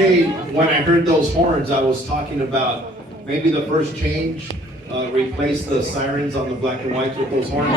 day when I heard those horns, I was talking about maybe the first change, replace the sirens on the black and whites with those horns.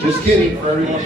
Just kidding for everyone.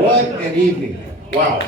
What an evening. Wow.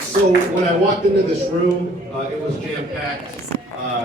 So when I walked into this room, it was jam-packed.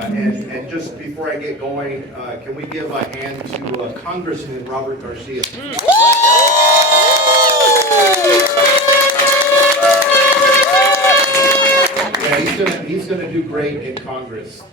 And just before I get going, can we give a hand to Congressman Robert Garcia? Yeah, he's gonna do great in Congress.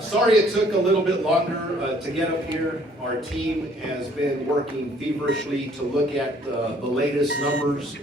Sorry it took a little bit longer to get up here. Our team has been working feverishly to look at the latest numbers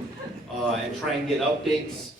and try and get updates.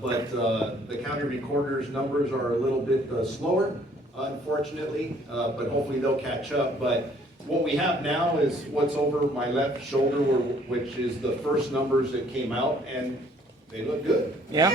But the county recorder's numbers are a little bit slower, unfortunately, but hopefully they'll catch up. But what we have now is what's over my left shoulder, which is the first numbers that came out, and they look good. Yeah.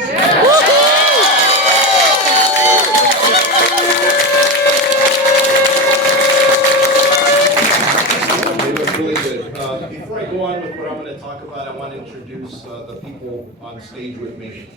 They look really good. Before I go on with what I'm going to talk about, I want to introduce the people on stage with me.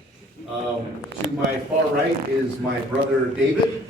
To my far right is my brother David.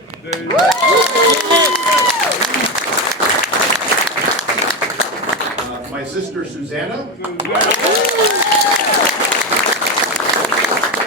My sister Susanna.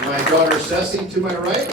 My daughter Ceci to my right.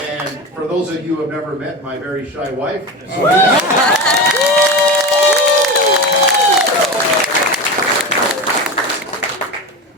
And for those of you who have never met, my very shy wife.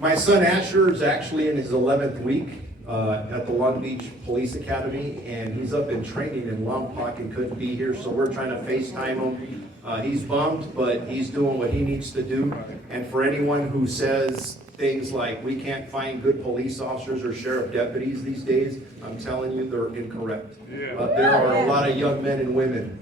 My son Asher is actually in his 11th week at the Long Beach Police Academy, and he's up in training in Lompoc and couldn't be here, so we're trying to FaceTime him. He's bummed, but he's doing what he needs to do. And for anyone who says things like we can't find good police officers or sheriff deputies these days, I'm telling you, they're incorrect. There are a lot of young men and women,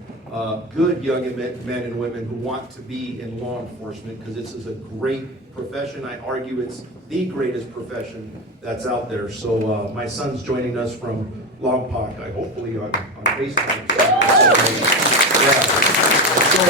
good young men and women who want to be in law enforcement because this is a great profession. I argue it's the greatest profession that's out there. So my son's joining us from Lompoc, hopefully on FaceTime. So,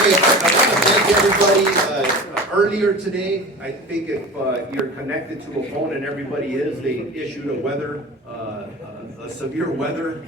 hey, I want to thank everybody. Earlier today, I think if you're connected to a phone, and everybody is, they issued a severe weather,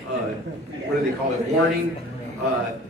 what do they call it, warning.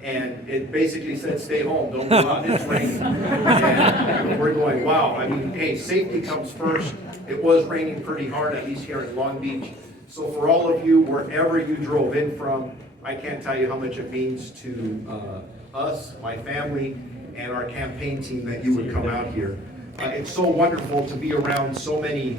And it basically said, stay home, don't go out, it's raining. And we're going, wow, I mean, hey, safety comes first. It was raining pretty hard, at least here in Long Beach. So for all of you, wherever you drove in from, I can't tell you how much it means to us, my family, and our campaign team that you would come out here. It's so wonderful to be around so many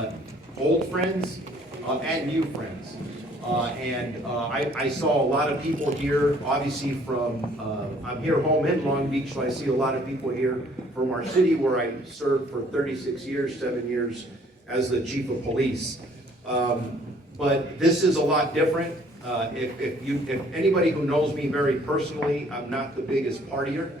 old friends and new friends. I saw a lot of people here, obviously from, I'm here home in Long Beach, so I see a lot of people here from our city where I served for 36 years, 7 years as the chief of police. But this is a lot different. If anybody who knows me very personally, I'm not the biggest partier.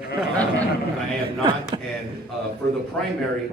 I am not. And for the primary,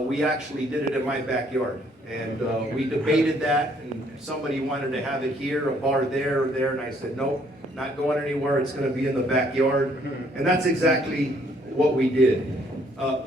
we actually did it in my backyard. And we debated that, and somebody wanted to have it here, a bar there, and I said, nope, not going anywhere, it's going to be in the backyard. And that's exactly what we did.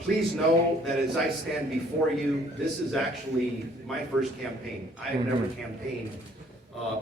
Please know that as I stand before you, this is actually my first campaign. I have never campaigned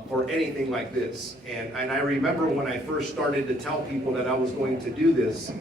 for anything like this. And I remember when I first started to tell people that I was going to do this,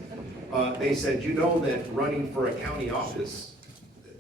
they said, you know that running for a county office,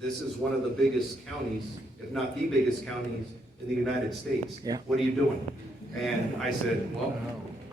this is one of the biggest counties, if not the biggest counties in the United States. Yeah. What are you doing? And I said, well,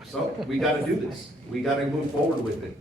so we got to do this. We got to move forward with it.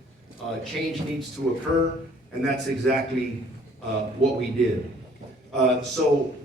Change needs to occur, and that's exactly what we did. So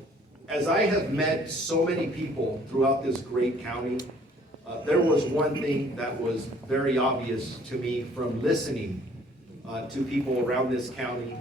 as I have met so many people throughout this great county, there was one thing that was very obvious to me from listening to people around this county,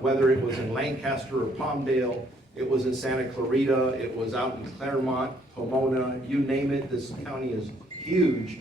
whether it was in Lancaster or Palmdale, it was in Santa Clarita, it was out in Claremont, Pomona, you name it, this county is huge.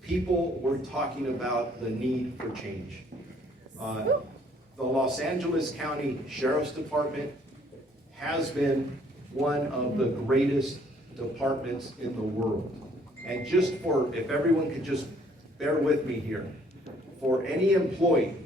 People were talking about the need for change. The Los Angeles County Sheriff's Department has been one of the greatest departments in the world. And just for, if everyone could just bear with me here, for any employee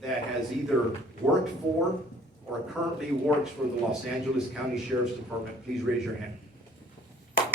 that has either worked for or currently works for the Los Angeles County Sheriff's Department, please raise your hand. I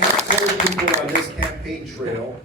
have told people on this campaign trail,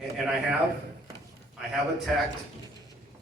and I have attacked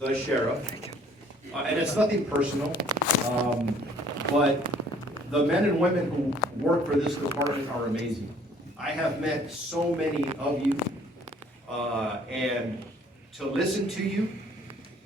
the sheriff, and it's nothing personal, but the men and women who work for this department are amazing. I have met so many of you, and to listen to you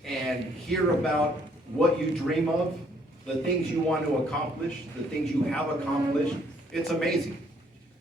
and hear about what you dream of, the things you want to accomplish, the things you have accomplished, it's amazing.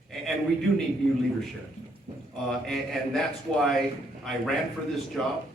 And we do need new leadership. And that's why I ran for this job.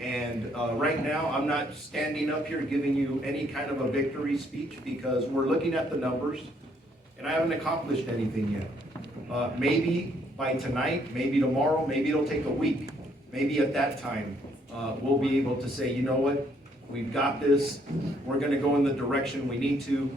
And right now, I'm not standing up here giving you any kind of a victory speech because we're looking at the numbers and I haven't accomplished anything yet. Maybe by tonight, maybe tomorrow, maybe it'll take a week. Maybe at that time, we'll be able to say, you know what, we've got this. We're gonna go in the direction we need to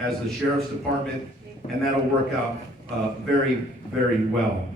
as the Sheriff's Department, and that'll work out very, very well.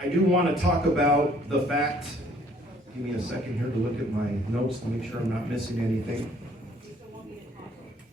I do want to talk about the fact, give me a second here to look at my notes to make sure I'm not missing anything.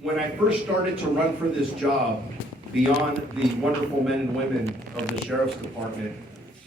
When I first started to run for this job, beyond the wonderful men and women of the Sheriff's Department,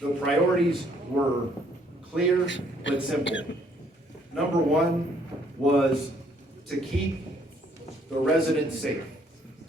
the priorities were clear but simple. Number one was to keep the residents safe,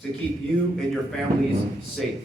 to keep you and your families safe.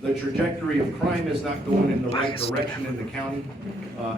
The trajectory of crime is not going in the right direction in the county.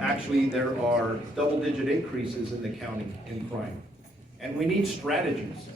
Actually, there are double-digit increases in the county in crime. And we need strategies.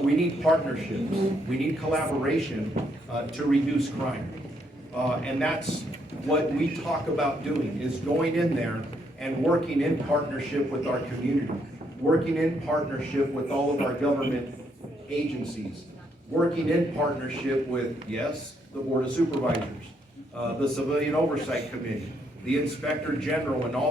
We need partnerships. We need collaboration to reduce crime. And that's what we talk about doing, is going in there and working in partnership with our community, working in partnership with all of our government agencies, working in partnership with, yes, the Board of Supervisors, the Civilian Oversight Committee, the Inspector General, and all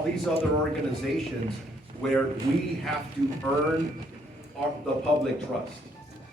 these other organizations where we have to earn the public trust.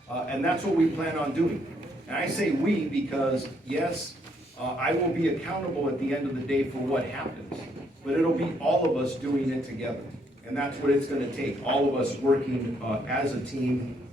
And that's what we plan on doing. And I say we because, yes, I will be accountable at the end of the day for what happens, but it'll be all of us doing it together. And that's what it's going to take, all of us working as a team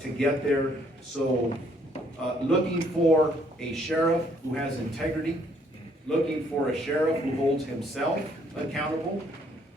to get there. So looking for a sheriff who has integrity, looking for a sheriff who holds himself accountable,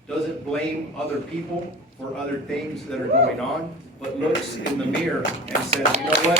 doesn't blame other people for other things that are going on, but looks in the mirror and says, you know what?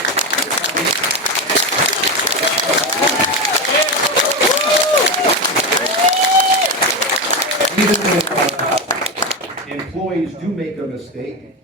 Even when employees do make a mistake,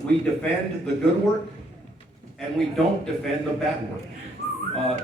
we defend the good work and we don't defend the bad work.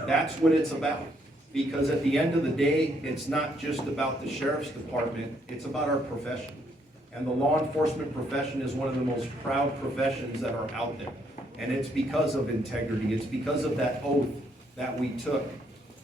That's what it's about. Because at the end of the day, it's not just about the Sheriff's Department, it's about our profession. And the law enforcement profession is one of the most proud professions that are out there. And it's because of integrity, it's because of that oath that we took,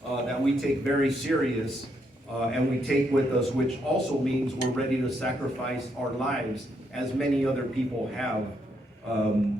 that we take very serious, and we take with us, which also means we're ready to sacrifice our lives, as many other people have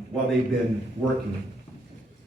while they've been working.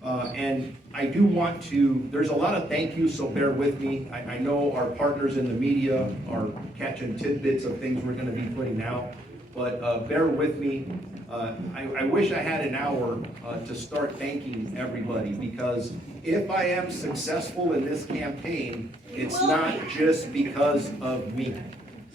And I do want to, there's a lot of thank yous, so bear with me. I know our partners in the media are catching tidbits of things we're going to be putting out, but bear with me. I wish I had an hour to start thanking everybody, because if I am successful in this campaign, it's not just because of me.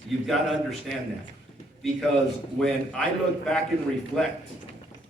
You've got to understand that. Because when I look back and reflect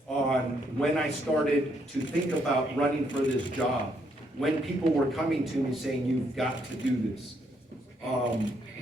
on when I started to think about running for this job, when people were coming to me saying, you've got to do this.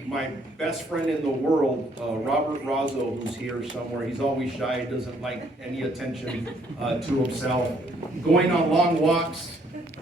My best friend in the world, Robert Razzo, who's here somewhere, he's always shy, doesn't like any attention to himself. Going on long walks,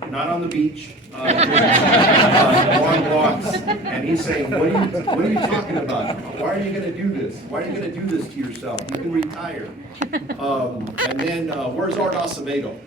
not on the beach, long walks, and he's saying, what are you talking about? Why are you going to do this? Why are you going to do this to yourself? You can retire. And then, where's Art Acevedo?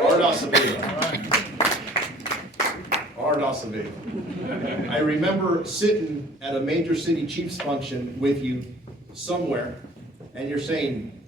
Art Acevedo. hard Acevedo. I remember sitting at a major city chiefs function with you somewhere, and you're saying,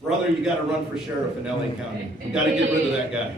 brother, you got to run for sheriff in LA County. You got to get rid of that guy.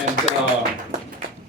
And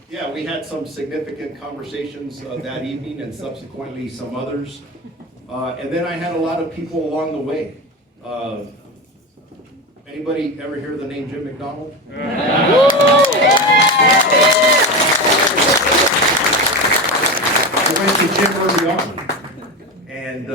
yeah, we had some significant conversations that evening and subsequently some others. And then I had a lot of people along the way. Anybody ever hear the name Jim McDonald? I went to Jim early on, and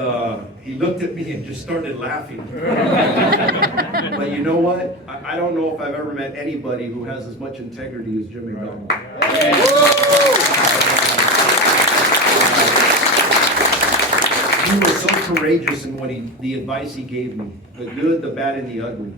he looked at me and just started laughing. But you know what? I don't know if I've ever met anybody who has as much integrity as Jim McDonald. He was so courageous in the advice he gave me, the good, the bad, and the ugly.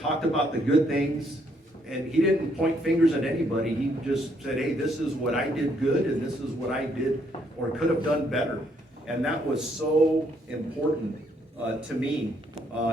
Talked about the good things, and he didn't point fingers at anybody. He just said, hey, this is what I did good, and this is what I did or could have done better. And that was so important to me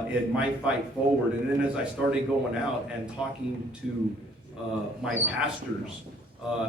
in my fight forward. And then as I started going out and talking to my pastors,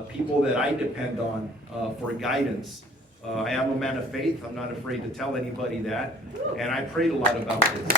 people that I depend on for guidance, I am a man of faith. I'm not afraid to tell anybody that. And I prayed a lot about this.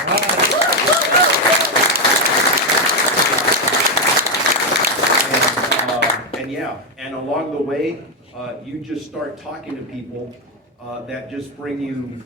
And yeah, and along the way, you just start talking to people that just bring you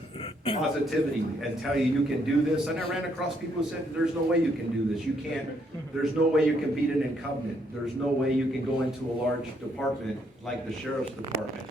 positivity and tell you you can do this. And I ran across people who said, there's no way you can do this. You can't, there's no way you can beat an incumbent. There's no way you can go into a large department like the sheriff's department.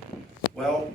Well,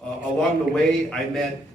along the way, I met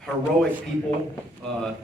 heroic people.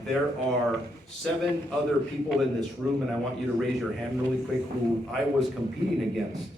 There are 7 other people in this room, and I want you to raise your hand really quick, who I was competing against.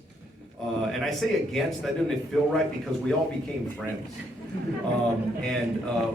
And I say against, that didn't feel right because we all became friends.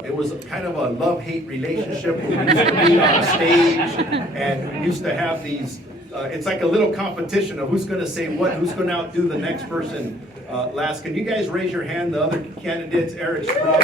It was kind of a love-hate relationship. We used to meet on stage, and we used to have these, it's like a little competition of who's going to say what, who's going to outdo the next person last. Can you guys raise your hand, the other candidates, Eric Strong?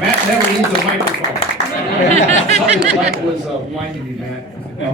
Matt never needs a microphone. Sorry, the light was blinding me, Matt,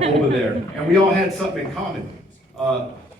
over there. And we all had something in common.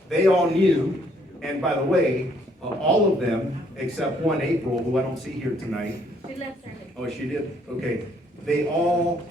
They all knew, and by the way, all of them, except one, April, who I don't see here tonight. She left early. Oh, she did? Okay. They all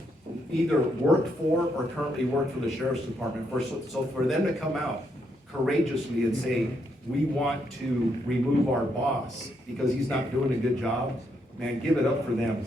either worked for or currently work for the sheriff's department. So for them to come out courageously and say, we want to remove our boss because he's not doing a good job, man, give it up for them.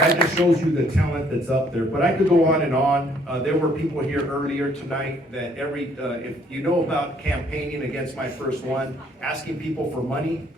That just shows you the talent that's up there. But I could go on and on. There were people here earlier tonight that if you know about campaigning against my first one, asking people for money,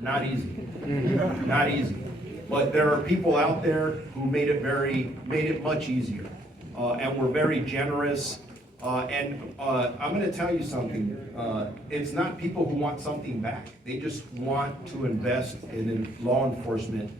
not easy. Not easy. But there are people out there who made it much easier. And were very generous. I'm going to tell you something. It's not people who want something back. They just want to invest in law enforcement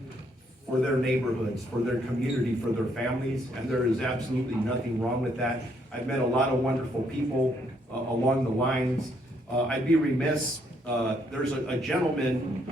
for their neighborhoods, for their community, for their families, and there is absolutely nothing wrong with that. I've met a lot of wonderful people along the lines. I'd be remiss, there's a gentleman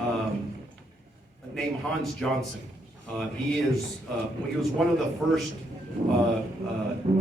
named Hans Johnson. He was one of the first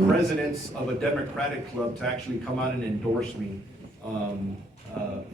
presidents of a Democratic club to actually come out and endorse me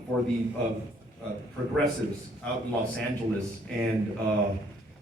for the progressives out in Los Angeles. And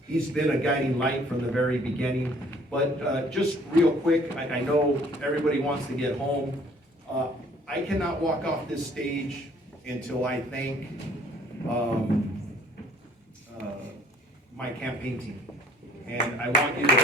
he's been a guiding light from the very beginning. But just real quick, I know everybody wants to get home. I cannot walk off this stage until I thank my campaign team. And I want you to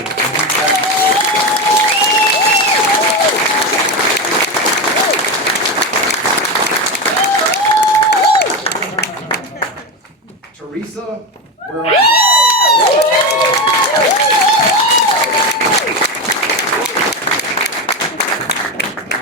Teresa, where are you?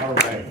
All right.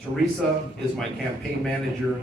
Teresa is my campaign manager.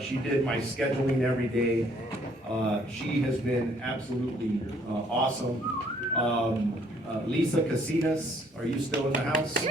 She did my scheduling every day. She has been absolutely awesome. Lisa Casinas, are you still in the house? And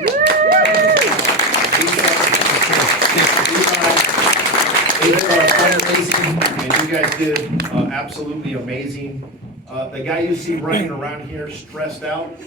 you guys did absolutely amazing. The guy you see running around here stressed out,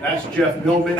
that's Jeff Millman.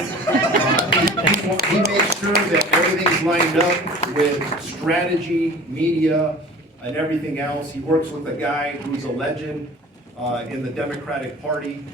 He makes sure that everything's lined up with strategy, media, and everything else. He works with a guy who's a legend in the Democratic Party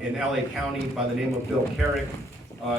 in LA County by the name of Bill Carrick.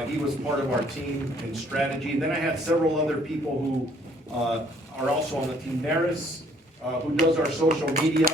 He was part of our team in strategy. And then I had several other people who are also on the team. Maris, who does our social media.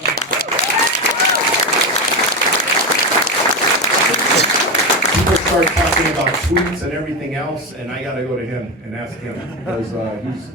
People start talking about tweets and everything else, and I gotta go to him and ask him, because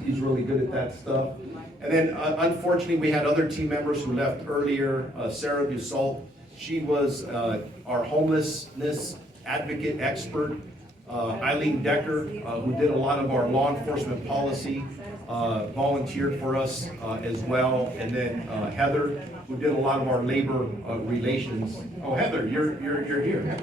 he's really good at that stuff. And then unfortunately, we had other team members who left earlier. Sarah Dussault, she was our homelessness advocate expert. Eileen Decker, who did a lot of our law enforcement policy, volunteered for us as well. And then Heather, who did a lot of our labor relations. Oh, Heather, you're here.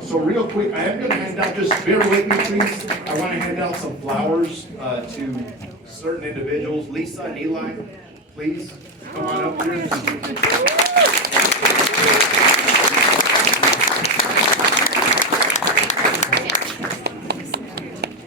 So real quick, I am going to hand out, just bear with me, please. I want to hand out some flowers to certain individuals. Lisa and Eli, please come on up here.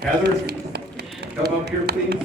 Heather, come up here, please.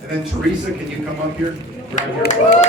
And then Teresa, can you come up here? Grab your flowers.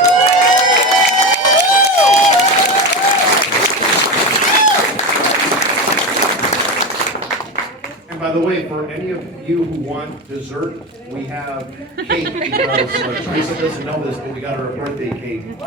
By the way, for any of you who want dessert, we have cake, because Teresa doesn't know this, but we got her a birthday cake.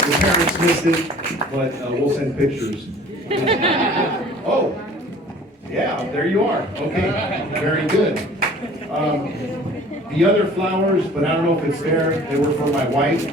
The parents missed it, but we'll send pictures. Oh, yeah, there you are. Okay, very good. The other flowers, but I don't know if it's there, they were for my wife.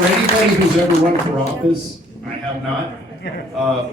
For anybody who's ever run for office, I have not.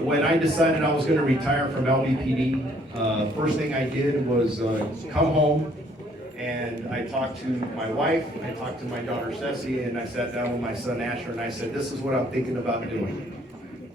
When I decided I was going to retire from LVPD, first thing I did was come home, and I talked to my wife, I talked to my daughter Ceci, and I sat down with my son Asher, and I said, this is what I'm thinking about doing.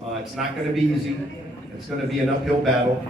It's not going to be easy. It's going to be an uphill battle,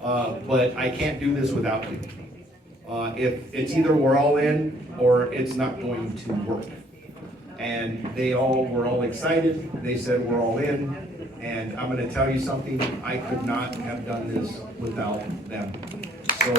but I can't do this without you. If it's either we're all in or it's not going to work. And they all were all excited. They said we're all in. And I'm going to tell you something. I could not have done this without them. So,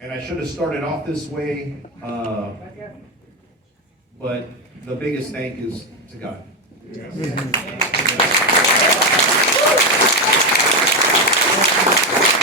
and I should have started off this way, but the biggest thank is to God.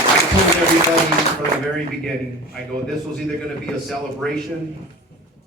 I told everybody from the very beginning, I go, this was either going to be a celebration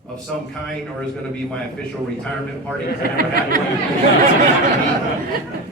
of some kind, or it's going to be my official retirement party, because I never had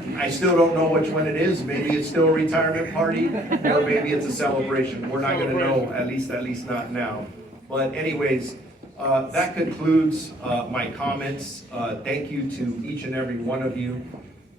one. I still don't know which one it is. Maybe it's still a retirement party, or maybe it's a celebration. We're not going to know, at least not now. But anyways, that concludes my comments. Thank you to each and every one of you.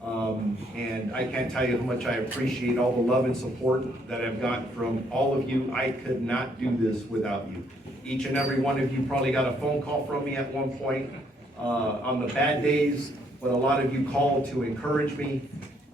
And I can't tell you how much I appreciate all the love and support that I've gotten from all of you. I could not do this without you. Each and every one of you probably got a phone call from me at one point on the bad days, but a lot of you called to encourage me.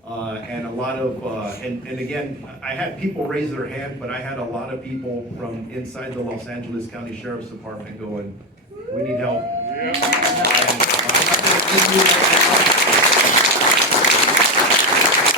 And a lot of, and again, I had people raise their hand, but I had a lot of people from inside the Los Angeles County Sheriff's Department going, we need help. And I'm not going to give you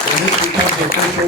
when this becomes official,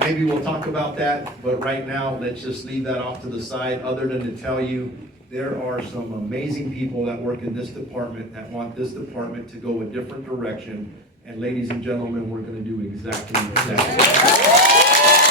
maybe we'll talk about that, but right now, let's just leave that off to the side, other than to tell you, there are some amazing people that work in this department that want this department to go a different direction, and ladies and gentlemen, we're going to do exactly that.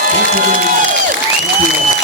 Thank you very much. Thank you all.